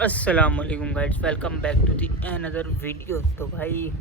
अस्सलामुअलैकुम guys, welcome back to the another video. तो भाई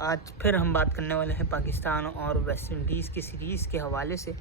आज फिर हम बात करने वाले हैं पाकिस्तान और वेस्ट इंडीज़ की सीरीज़ के हवाले से।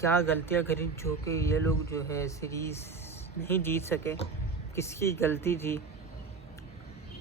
क्या गलतियां करी जो कि ये लोग जो है सीरीज़ नहीं जीत सके, किसकी गलती थी,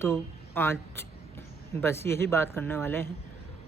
तो आज बस यही बात करने वाले हैं।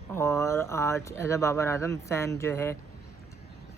और आज as a Babar Azam fan जो है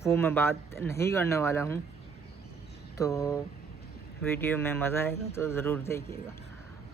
वो मैं बात नहीं करने वाला हूँ, तो वीडियो में मज़ा आएगा तो ज़रूर देखिएगा।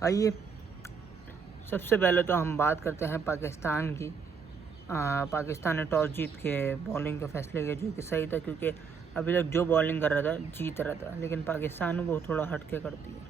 आइए सबसे पहले तो हम बात करते हैं पाकिस्तान की। पाकिस्तान ने टॉस जीत के बॉलिंग के फैसले किए, जो कि सही था, क्योंकि अभी तक जो बॉलिंग कर रहा था जीत रहा था, लेकिन पाकिस्तान ने वो थोड़ा हट के कर दिया।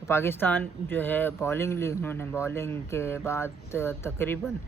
तो पाकिस्तान जो है बॉलिंग ली, उन्होंने बॉलिंग के बाद तकरीबन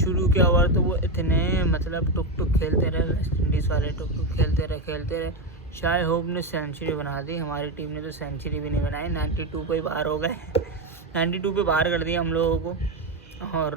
शुरू के ओवर तो वो इतने मतलब टुक टुक खेलते रहे, वेस्ट इंडीज़ वाले टुक टुक खेलते रहे। शायद होप ने सेंचुरी बना दी, हमारी टीम ने तो सेंचुरी भी नहीं बनाई, 92 पे ही बाहर हो गए। 92 पे बाहर कर दिया हम लोगों को। और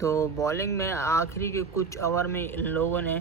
तो बॉलिंग में आखिरी के कुछ ओवर में इन लोगों ने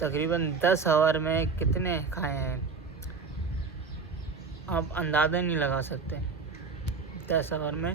तकरीबन 10 ओवर में कितने खाए हैं आप अंदाज़ा नहीं लगा सकते। 10 ओवर में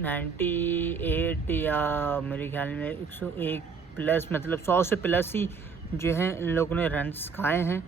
98 या मेरे ख्याल में 101 प्लस, मतलब 100 से प्लस ही जो है इन लोगों ने रन्स खाए हैं,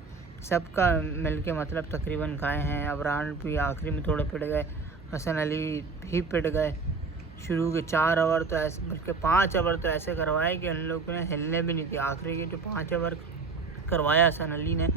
सबका मिलके मतलब तकरीबन खाए हैं। अबरान भी आखिरी में थोड़े पिट गए, हसन अली भी पिट गए। शुरू के 4 ओवर तो ऐसे, बल्कि 5 ओवर तो ऐसे करवाए कि उन लोगों ने हिलने भी नहीं दिए। आखिरी के जो 5 ओवर करवाया हसन अली ने,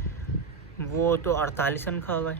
वो तो 48 रन खा गए।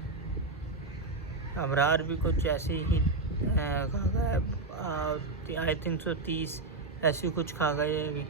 अबरार भी कुछ ऐसे ही खा गए, आई थिंक 130 ऐसी कुछ खा गए अभी।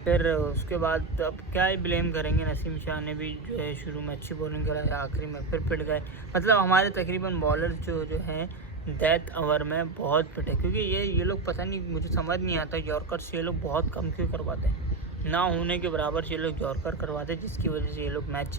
फिर उसके बाद अब क्या ही ब्लेम करेंगे, नसीम शाह ने भी जो है शुरू में अच्छी बॉलिंग कराई, आखिरी में फिर पिट गए। मतलब हमारे तकरीबन बॉलर जो हैं डेथ ओवर में बहुत पिटे, क्योंकि ये लोग पता नहीं, मुझे समझ नहीं आता यॉर्कर से ये लोग बहुत कम क्यों करवाते हैं, ना होने के बराबर से ये लोग यॉर्कर करवाते हैं, जिसकी वजह से ये लोग मैच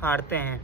हारते हैं।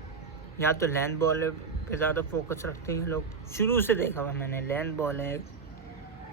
या तो लेंथ बॉल पे ज़्यादा फोकस रखते हैं लोग, शुरू से देखा हुआ मैंने, लेंथ बॉल है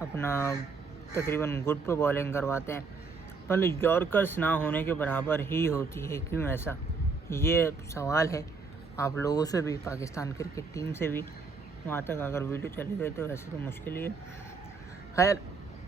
अपना तकरीबन गुड पे बॉलिंग करवाते हैं, पर यॉर्कर्स ना होने के बराबर ही होती है। क्यों ऐसा, ये सवाल है आप लोगों से भी, पाकिस्तान क्रिकेट टीम से भी। वहाँ तक अगर वीडियो चली गई तो वैसे तो मुश्किल ही है। खैर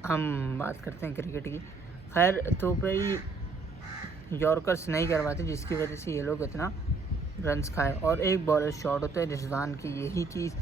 हम बात करते हैं क्रिकेट की। खैर तो भाई यॉर्कर्स नहीं करवाते, जिसकी वजह से ये लोग इतना रन्स खाए। और एक बॉलर शॉट होता है रिजवान की, यही चीज़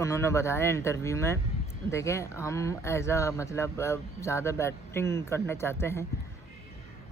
उन्होंने बताया इंटरव्यू में। देखें हम एज आ मतलब ज़्यादा बैटिंग करने चाहते हैं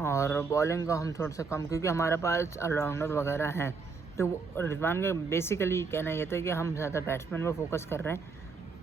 और बॉलिंग का हम थोड़ा सा कम, क्योंकि हमारे पास ऑलराउंडर वगैरह हैं। तो रिजवान का बेसिकली कहना ये था कि हम ज़्यादा बैट्समैन पर फोकस कर रहे हैं,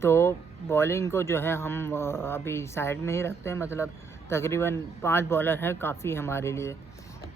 तो बॉलिंग को जो है हम अभी साइड में ही रखते हैं। मतलब तकरीबन 5 बॉलर हैं काफ़ी हमारे लिए,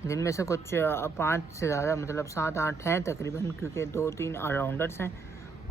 जिनमें से कुछ 5 से ज़्यादा मतलब 7-8 हैं तकरीबन, क्योंकि 2-3 ऑलराउंडर्स हैं।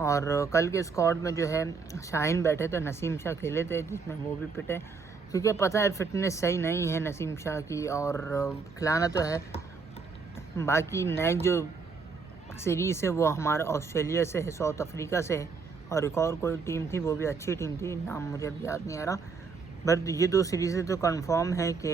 और कल के स्क्वाड में जो है शाहीन बैठे थे, नसीम शाह खेले थे, जिसमें वो भी पिटे, क्योंकि पता है फिटनेस सही नहीं है नसीम शाह की, और खिलाना तो है। बाकी नेक्स्ट जो सीरीज़ है वो हमारा ऑस्ट्रेलिया से है, साउथ अफ्रीका से है, और एक और कोई टीम थी, वो भी अच्छी टीम थी, नाम मुझे अभी याद नहीं आ रहा। बट ये 2 सीरीज़ें तो कंफर्म है कि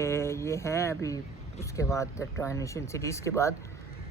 ये हैं अभी, उसके बाद ट्राई नेशन सीरीज़ के बाद।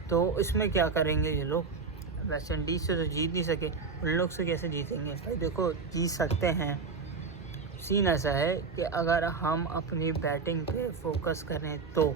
तो इसमें क्या करेंगे ये लोग, वेस्ट इंडीज़ से तो जीत नहीं सके, उन लोग से कैसे जीतेंगे भाई? देखो जीत सकते हैं, सीन ऐसा है कि अगर हम अपनी बैटिंग पे फोकस करें, तो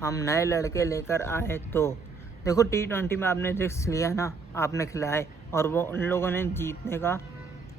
हम नए लड़के लेकर आए तो। देखो T20 में आपने रिस्क लिया ना, आपने खिलाए, और वो उन लोगों ने जीतने का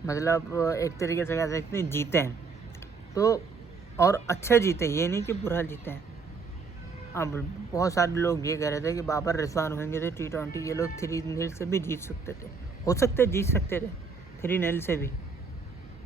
मतलब एक तरीके से कह सकते हैं जीते हैं, तो और अच्छे जीते, ये नहीं कि बुरा जीते हैं। अब बहुत सारे लोग ये कह रहे थे कि बाबर रिजवान होंगे तो T20 ये लोग 3-0 से भी जीत सकते थे, हो सकते जीत सकते थे 3-0 से भी।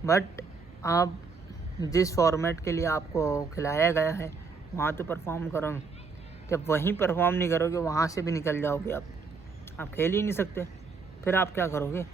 बट आप जिस फॉर्मेट के लिए आपको खिलाया गया है वहाँ तो परफॉर्म करो, जब वहीं परफॉर्म नहीं करोगे वहाँ से भी निकल जाओगे आप खेल ही नहीं सकते, फिर आप क्या करोगे?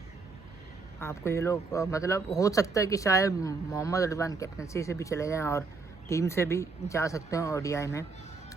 आपको ये लोग मतलब हो सकता है कि शायद मोहम्मद रिजवान कैप्टनसी से भी चले जाएं और टीम से भी जा सकते हैं ODI में।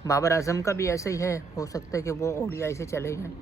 बाबर आजम का भी ऐसा ही है, हो सकता है कि वो ODI से चले जाएं,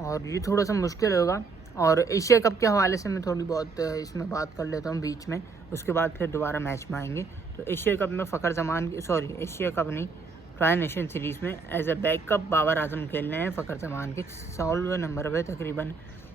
और ये थोड़ा सा मुश्किल होगा। और एशिया कप के हवाले से मैं थोड़ी बहुत इसमें बात कर लेता हूँ बीच में, उसके बाद फिर दोबारा मैच में आएंगे। तो एशिया कप में फ़खर जमान की, सॉरी एशिया कप नहीं, ट्राई नेशन सीरीज़ में as a backup Babar Azam खेल रहे हैं फ़खर जमान के 16वें नंबर पे तकरीबन,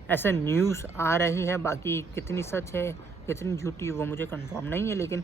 ऐसा न्यूज़ आ रही है। बाकी कितनी सच है कितनी झूठी वो मुझे कंफर्म नहीं है, लेकिन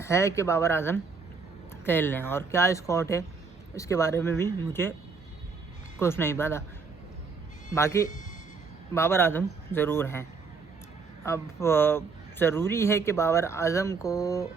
है कि बाबर आजम खेल रहे हैं। और क्या स्कॉट है इसके बारे में भी मुझे कुछ नहीं पता, बाकी बाबर आजम ज़रूर हैं। अब ज़रूरी है कि बाबर आजम को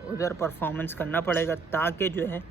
उधर परफॉर्मेंस करना पड़ेगा, ताकि जो है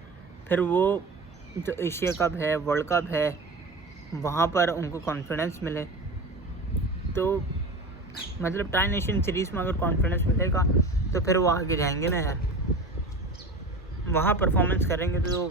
फिर वो जो एशिया कप है, वर्ल्ड कप है, वहाँ पर उनको कॉन्फिडेंस मिले। तो मतलब ट्राई नेशन सीरीज़ में अगर कॉन्फिडेंस मिलेगा तो फिर वो आगे जाएंगे ना यार, वहाँ परफॉर्मेंस करेंगे तो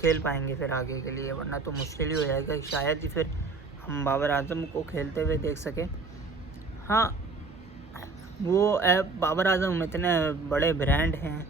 खेल पाएंगे फिर आगे के लिए, वरना तो मुश्किल ही हो जाएगा। शायद ही फिर हम बाबर आजम को खेलते हुए देख सकें। हाँ, वो बाबर आजम इतने बड़े ब्रांड हैं,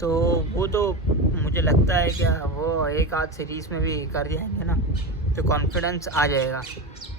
तो वो तो मुझे लगता है कि वो एक आध सीरीज़ में भी कर जाएंगे ना, तो कॉन्फिडेंस आ जाएगा।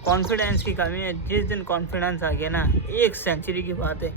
कॉन्फिडेंस की कमी है, जिस दिन कॉन्फिडेंस आ गया ना, एक सेंचुरी की बात है,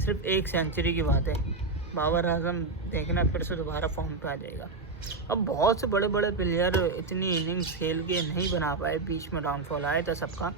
सिर्फ एक सेंचुरी की बात है, बाबर आजम देखना फिर से दोबारा फॉर्म पे आ जाएगा। अब बहुत से बड़े बड़े प्लेयर इतनी इनिंग्स खेल के नहीं बना पाए, बीच में डाउनफॉल आया था सबका,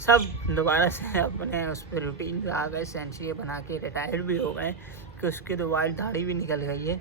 सब दोबारा से अपने उस पर रूटीन पे आ गए, सेंचुरी बना के रिटायर्ड भी हो गए कि उसके तो वाइल्ड दाढ़ी भी निकल गई है।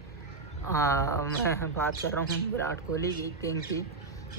मैं बात कर रहा हूँ विराट कोहली की, किंग की,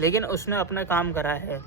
लेकिन उसने अपना काम करा है,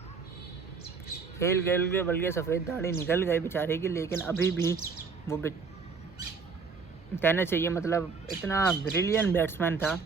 खेल खेल के बल्कि सफ़ेद दाढ़ी निकल गई बेचारे की, लेकिन अभी भी वो कहना चाहिए मतलब इतना ब्रिलियंट बैट्समैन था।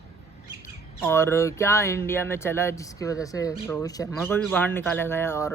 और क्या इंडिया में चला जिसकी वजह से रोहित शर्मा को भी बाहर निकाला गया और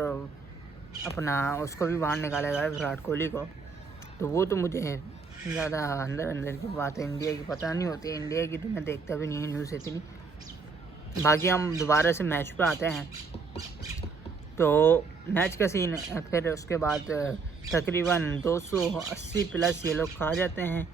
अपना उसको भी बाहर निकाला गया विराट कोहली को, तो वो तो मुझे ज़्यादा अंदर अंदर की बात है, इंडिया की पता नहीं होती, इंडिया की तो मैं देखता भी नहीं है न्यूज़ इतनी। बाकी हम दोबारा से मैच पे आते हैं, तो मैच का सीन है, फिर उसके बाद तकरीबन 280 प्लस ये लोग खा जाते हैं।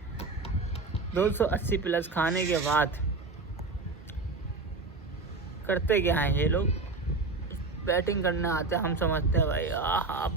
280 प्लस खाने के बाद करते क्या हैं ये लोग, बैटिंग करने आते हैं। हम समझते हैं भाई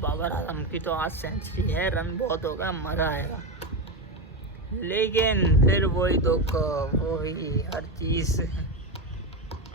बाबर आजम की तो आज सेंचुरी है, रन बहुत होगा, मज़ा आएगा, लेकिन फिर वही दुख वही हर चीज़।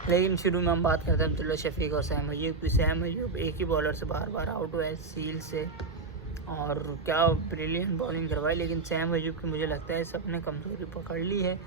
लेकिन शुरू में हम बात करते हैं अब्दुल्ला शफीक और सैम अयूब की। सैम अयूब एक ही बॉलर से बार बार आउट हुए सील से, और क्या ब्रिलियंट बॉलिंग करवाई, लेकिन सैम अयूब की मुझे लगता है सबने कमज़ोरी पकड़ ली है।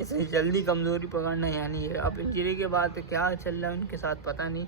इसे जल्दी कमज़ोरी पकड़ना यानी अब इंजरी के बाद क्या चल रहा है उनके साथ पता नहीं,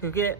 क्योंकि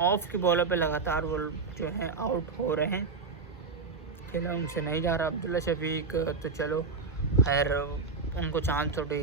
ऑफ की बॉलर पे लगातार वो जो है आउट हो रहे हैं, खेला उनसे नहीं जा रहा। अब्दुल्ला शफीक तो चलो खैर उनको चांस थोड़ी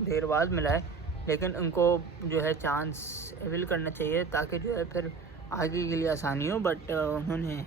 देर बाद मिला है, लेकिन उनको जो है चांस अवेल करना चाहिए ताकि जो है फिर आगे के लिए आसानी हो। बट उन्होंने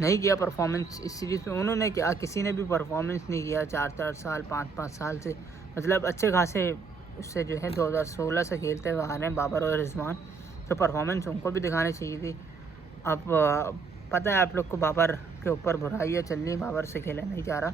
नहीं किया परफॉर्मेंस इस सीरीज़ में, उन्होंने क्या किसी ने भी परफॉर्मेंस नहीं किया 4-4 साल 5-5 साल से, मतलब अच्छे खासे उससे जो है 2016 से खेलते हुए आ रहे हैं बाबर और रिजवान, तो परफॉर्मेंस उनको भी दिखानी चाहिए थी। अब पता है आप लोग को बाबर के ऊपर बुराइयाँ चल रही, बाबर से खेला नहीं जा रहा,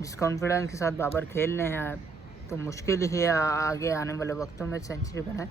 जिस कॉन्फिडेंस के साथ बाबर खेल रहे हैं तो मुश्किल ही है आगे आने वाले वक्तों में सेंचुरी बनाए।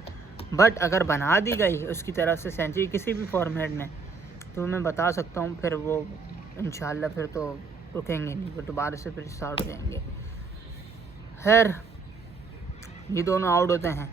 बट अगर बना दी गई उसकी तरफ से सेंचुरी किसी भी फॉर्मेट में, तो मैं बता सकता हूँ फिर वो इंशाल्लाह फिर तो रुकेंगे नहीं, फिर दोबारा से फिर स्टार्ट हो जाएंगे। खैर ये दोनों आउट होते हैं,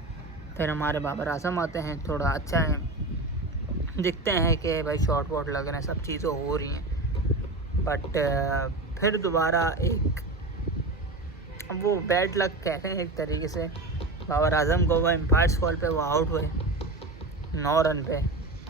फिर हमारे बाबर आजम आते हैं, थोड़ा अच्छा है, दिखते हैं कि भाई शॉट वॉट लग रहे हैं, सब चीज़ें हो रही हैं। बट फिर दोबारा एक वो बैड लक कहते हैं एक तरीके से बाबर आजम को, वो एम्पायर्स कॉल पे वो आउट हुए 9 रन पे,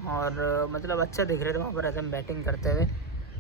और मतलब अच्छा दिख रहे थे बाबर आजम बैटिंग करते हुए,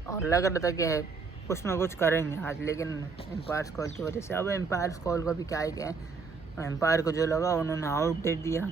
और लग रहा था कि कुछ ना कुछ करेंगे आज, लेकिन एम्पायर्स कॉल की वजह से अब एम्पायर्स कॉल का भी क्या है कि एम्पायर को जो लगा उन्होंने आउट दे दिया।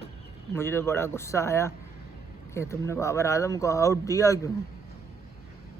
मुझे तो बड़ा गुस्सा आया कि तुमने बाबर आजम को आउट दिया क्यों,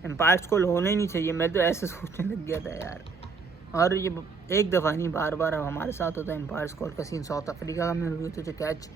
एम्पायर्स कॉल होना ही नहीं चाहिए, मैं तो ऐसे सोचने लग गया था यार। और ये एक दफ़ा नहीं बार बार अब हमारे साथ होता है एम्पायर्स कॉल का सीन। साउथ अफ्रीका में हुई तो जो कैच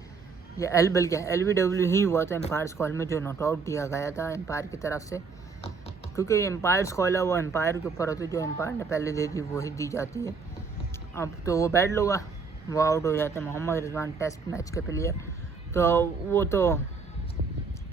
या बल्कि LBW ही हुआ था एम्पायर्स कॉल में, जो नॉट आउट दिया गया था एम्पायर की तरफ से, क्योंकि एम्पायर्स कॉल है वो एम्पायर के ऊपर होती है, जो एम्पायर ने पहले दे दी वही दी जाती है। अब तो वो बैड लोग वो आउट हो जाते हैं, मोहम्मद रिजवान टेस्ट मैच के प्लेयर, तो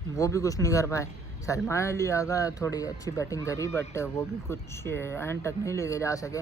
वो भी कुछ नहीं कर पाए। सलमान अली आगा थोड़ी अच्छी बैटिंग करी, बट वो भी कुछ एंड तक नहीं लेके जा सके।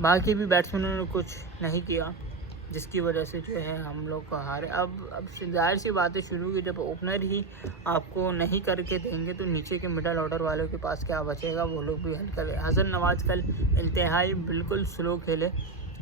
बाकी भी बैट्समैनों ने कुछ नहीं किया, जिसकी वजह से जो है हम लोग को हारे। अब जाहिर सी बात है, शुरू की जब ओपनर ही आपको नहीं करके देंगे तो नीचे के मिडल ऑर्डर वालों के पास क्या बचेगा, वो लोग भी हल्का। हसन नवाज कल इंतहाई बिल्कुल स्लो खेले,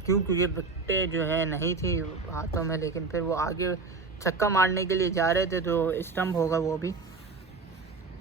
क्योंकि विकेटें जो है नहीं थी हाथों में, लेकिन फिर वो आगे छक्का मारने के लिए जा रहे थे तो स्टंप होगा वो भी।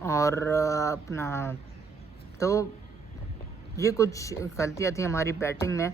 और अपना तो ये कुछ गलतियाँ थी हमारी बैटिंग में।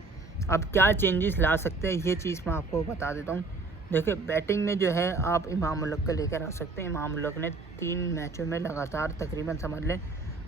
अब क्या चेंजेस ला सकते हैं ये चीज़ मैं आपको बता देता हूँ। देखिए, बैटिंग में जो है आप इमाम उल हक को लेकर आ सकते हैं। इमाम उल हक ने 3 मैचों में लगातार तकरीबन समझ लें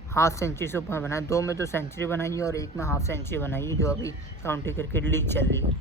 हाफ सेंचुरी से ऊपर बनाया। 2 में तो सेंचुरी बनाई है और 1 में हाफ सेंचुरी बनाई है, जो अभी काउंटी क्रिकेट लीग चल रही है।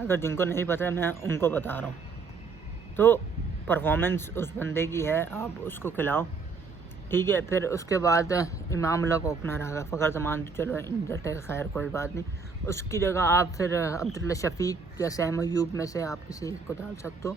अगर जिनको नहीं पता है मैं उनको बता रहा हूँ। तो परफॉर्मेंस उस बंदे की है, आप उसको खिलाओ, ठीक है। फिर उसके बाद इमाम उल हक ओपनर आ गया। फ़खर जमान तो चलो इंजर्ड है, खैर कोई बात नहीं। उसकी जगह आप फिर अब्दुल्ला शफीक या सैम अयूब में से आप किसी एक को डाल सकते हो,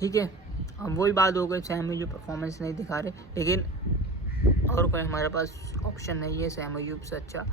ठीक है। अब वही बात हो गई, सैम अयूब परफॉर्मेंस नहीं दिखा रहे, लेकिन और कोई हमारे पास ऑप्शन नहीं है सैम अयूब से अच्छा।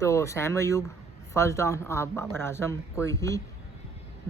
तो सैम अयूब फर्स्ट डाउन आप बाबर आजम को ही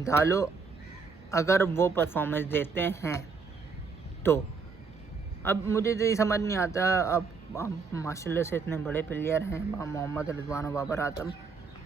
डालो, अगर वो परफॉर्मेंस देते हैं तो। अब मुझे तो ये समझ नहीं आता, अब माशाल्लाह से इतने बड़े प्लेयर हैं मोहम्मद रिजवान और बाबर आजम,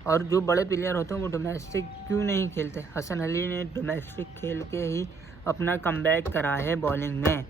और जो बड़े प्लेयर होते हैं वो डोमेस्टिक क्यों नहीं खेलते। हसन अली ने डोमेस्टिक खेल के ही अपना कमबैक करा है बॉलिंग में।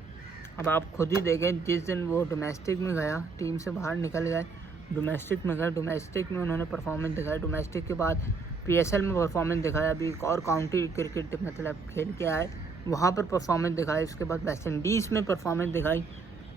अब आप खुद ही देखें, जिस दिन वो डोमेस्टिक में गया, टीम से बाहर निकल गए, डोमेस्टिक में गए, डोमेस्टिक में उन्होंने परफॉर्मेंस दिखाई, डोमेस्टिक के बाद PSL में परफॉर्मेंस दिखाया, अभी एक और काउंटी क्रिकेट मतलब खेल के आए, वहाँ पर परफॉर्मेंस दिखाई, उसके बाद वेस्ट इंडीज़ में परफॉर्मेंस दिखाई।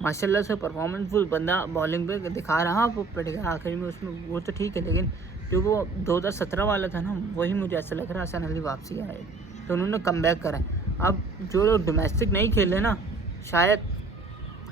माशाल्लाह से परफॉर्मेंस वो बंदा बॉलिंग पे दिखा रहा, वो पड़ गया आखिर में उसमें, वो तो ठीक है, लेकिन जो वो 2017 वाला था ना, वही मुझे ऐसा लग रहा है हसन अली वापसी आए तो उन्होंने कमबैक करा। अब जो लोग डोमेस्टिक नहीं खेले ना, शायद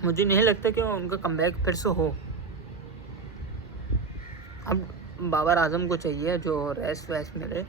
मुझे नहीं लगता कि उनका कमबैक फिर से हो। अब बाबर आजम को चाहिए जो रेस्ट वेस्ट मिले,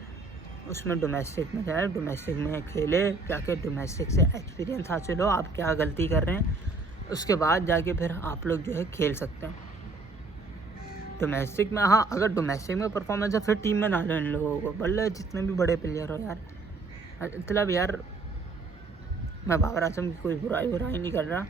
उसमें डोमेस्टिक में जाए, डोमेस्टिक में खेले, जाके डोमेस्टिक से एक्सपीरियंस हासिल हो, आप क्या गलती कर रहे हैं, उसके बाद जाके फिर आप लोग जो है खेल सकते हैं डोमेस्टिक में। हाँ, अगर डोमेस्टिक में परफॉर्मेंस है फिर टीम में डालो इन लोगों को, बल्ले जितने भी बड़े प्लेयर हो यार। मतलब यार, मैं बाबर आजम की कोई बुराई नहीं कर रहा,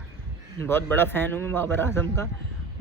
बहुत बड़ा फ़ैन हूँ मैं बाबर आजम का,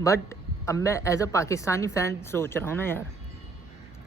बट अब मैं एज अ पाकिस्तानी फ़ैन सोच रहा हूँ ना यार,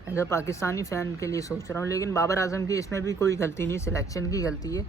एज अ पाकिस्तानी फ़ैन के लिए सोच रहा हूँ। लेकिन बाबर आजम की इसमें भी कोई गलती नहीं, सिलेक्शन की गलती है,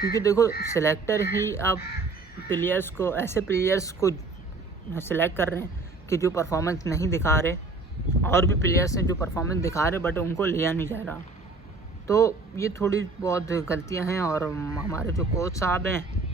क्योंकि देखो सिलेक्टर ही आप प्लेयर्स को, ऐसे प्लेयर्स को सिलेक्ट कर रहे हैं कि जो परफॉर्मेंस नहीं दिखा रहे, और भी प्लेयर्स हैं जो परफॉर्मेंस दिखा रहे बट उनको लिया नहीं जा रहा। तो ये थोड़ी बहुत गलतियां हैं, और हमारे जो कोच साहब हैं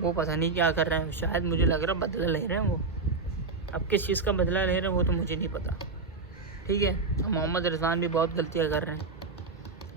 वो पता नहीं क्या कर रहे हैं, शायद मुझे लग रहा बदला ले रहे हैं वो। अब किस चीज़ का बदला ले रहे हैं वो तो मुझे नहीं पता, ठीक है। मोहम्मद रिजवान भी बहुत गलतियां कर रहे हैं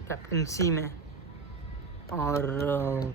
कैप्टनसी में, और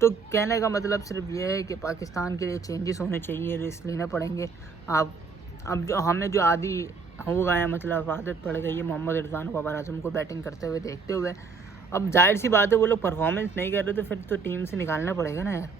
तो कहने का मतलब सिर्फ ये है कि पाकिस्तान के लिए चेंजेस होने चाहिए, रिस्क लेने पड़ेंगे। आप अब जो हमें जो आदि हो गए हैं, मतलब आदत पड़ गई है मोहम्मद रिजवान और बाबर आजम को बैटिंग करते हुए देखते हुए, अब जाहिर सी बात है वो लोग परफॉर्मेंस नहीं कर रहे तो फिर तो टीम से निकालना पड़ेगा ना यार।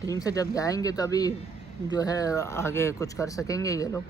टीम से जब जाएंगे तभी जो है आगे कुछ कर सकेंगे ये लोग,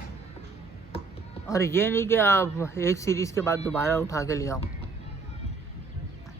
और ये नहीं कि आप एक सीरीज़ के बाद दोबारा उठा के ले आओ।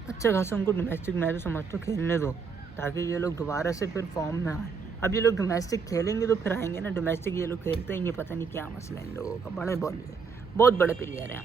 अच्छा खासा उनको डोमेस्टिक मैं तो समझता हूँ खेलने दो, ताकि ये लोग दोबारा से फिर फॉर्म में आए। अब ये लोग डोमेस्टिक खेलेंगे तो फिर आएंगे ना, डोमेस्टिक ये लोग खेलते ही नहीं, पता नहीं क्या मसला है इन लोगों का। बड़े बहुत बड़े प्लेयर हैं,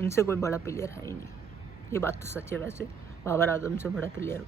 इनसे कोई बड़ा प्लेयर है ही नहीं, ये बात तो सच है। वैसे बाबर आजम से बड़ा प्लेयर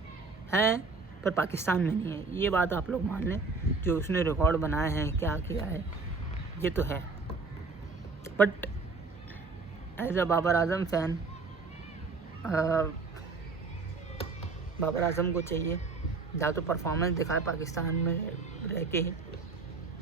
है पर पाकिस्तान में नहीं है, ये बात आप लोग मान लें। जो उसने रिकॉर्ड बनाए हैं, क्या किया है, ये तो है। But as a Babar Azam fan, Babar Azam को चाहिए या तो परफॉर्मेंस दिखाए पाकिस्तान में रह के ही,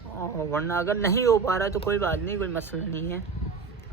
और वरना अगर नहीं हो पा रहा तो कोई बात नहीं, कोई मसला नहीं है,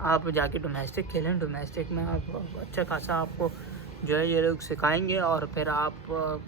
आप जाके डोमेस्टिक खेलें। डोमेस्टिक में आप अच्छा खासा आपको जो है ये लोग सिखाएंगे, और फिर आप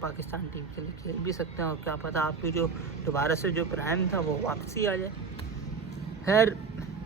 पाकिस्तान टीम के लिए खेल भी सकते हैं, और क्या पता आपकी जो दोबारा से जो प्राइम था वो वापसी आ जाए। खैर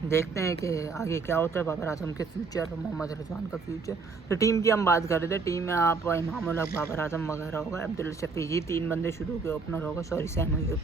देखते हैं कि आगे क्या होता है बाबर आजम के फ्यूचर और मोहम्मद रिजवान का फ्यूचर। तो टीम की हम बात कर रहे थे, टीम में आप इमाम उल हक, बाबर आजम वगैरह होगा, अब्दुल्ला शफीक, ही 3 बंदे शुरू के ओपनर होगा, सैम अयूब।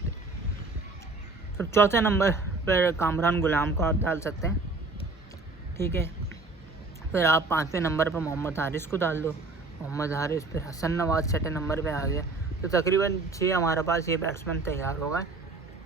फिर चौथे नंबर पर कामरान गुलाम को आप डाल सकते हैं, ठीक है। फिर आप 5वें नंबर पर मोहम्मद हारिस को डाल दो, मोहम्मद हारिस, फिर हसन नवाज 6ठे नंबर पे आ गया। तो तकरीबन 6 हमारे पास ये बैट्समैन तैयार होगा।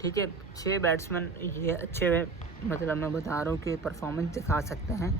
ठीक है, 6 बैट्समैन ये अच्छे, मतलब मैं बता रहा हूँ कि परफॉर्मेंस दिखा सकते हैं,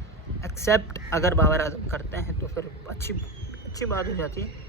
एक्सेप्ट अगर बाबर आजम करते हैं तो फिर अच्छी बात हो जाती है।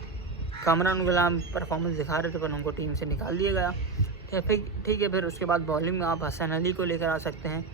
कामरान गुलाम परफॉर्मेंस दिखा रहे थे पर उनको टीम से निकाल दिया गया। ठीक है, फिर उसके बाद बॉलिंग में आप हसन अली को लेकर आ सकते हैं,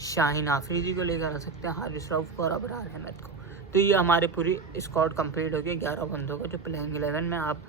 शाहीन आफरीदी को लेकर आ सकते हैं, हारिस रऊफ़ को और अबरार अहमद को। तो ये हमारे पूरी स्क्वाड कंप्लीट हो गई 11 बंदों का, जो प्लेइंग 11 में आप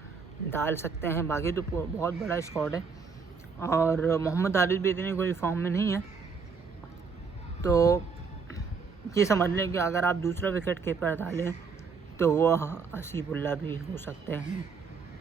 डाल सकते हैं। बाकी तो बहुत बड़ा स्क्वाड है और मोहम्मद हारिस भी इतनी कोई फॉर्म में नहीं है। तो ये समझ लें कि अगर आप दूसरा विकेट कीपर डालें तो वो हसीबुल्ला भी हो सकते हैं।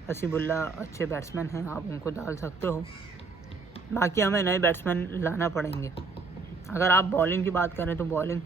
हसीबुल्ला अच्छे बैट्समैन हैं, आप उनको डाल सकते हो। बाकी हमें नए बैट्समैन लाना पड़ेंगे। अगर आप बॉलिंग की बात करें तो बॉलिंग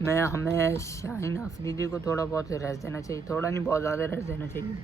में हमें शाहीन आफरीदी को थोड़ा बहुत रेस्ट देना चाहिए, थोड़ा नहीं बहुत ज़्यादा रेस्ट देना चाहिए।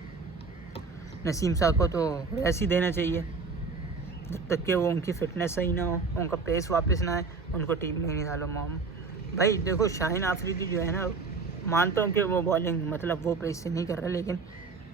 नसीम शाह को तो रेस्ट ही देना चाहिए जब तक कि वो उनकी फ़िटनेस सही ना हो, उनका पेस वापस ना आए, उनको टीम में नहीं डालो। भाई देखो, शाहीन आफरीदी जो है ना, मानता हूँ कि वो बॉलिंग मतलब वो पेस से नहीं कर रहे, लेकिन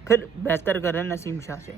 फिर बेहतर कर रहे हैं नसीम शाह से।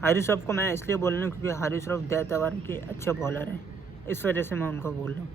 हारिस रऊफ़ को मैं इसलिए बोल रहा हूँ क्योंकि हारिस रऊफ़ दैत ओवर के अच्छे बॉलर हैं, इस वजह से मैं उनको बोल रहा हूँ।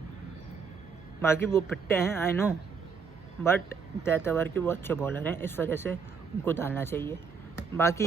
बाकी वो पिट्टे हैं आई नो, बट दैत ओवर के वो अच्छे बॉलर हैं, इस वजह से उनको डालना चाहिए। बाकी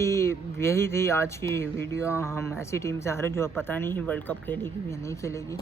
यही थी आज की वीडियो। हम ऐसी टीम से हारे जो पता नहीं वर्ल्ड कप खेलेगी या नहीं खेलेगी।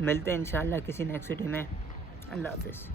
मिलते हैं इंशाल्लाह किसी नेक्स्ट टीम में। अल्लाह हाफ़िज़।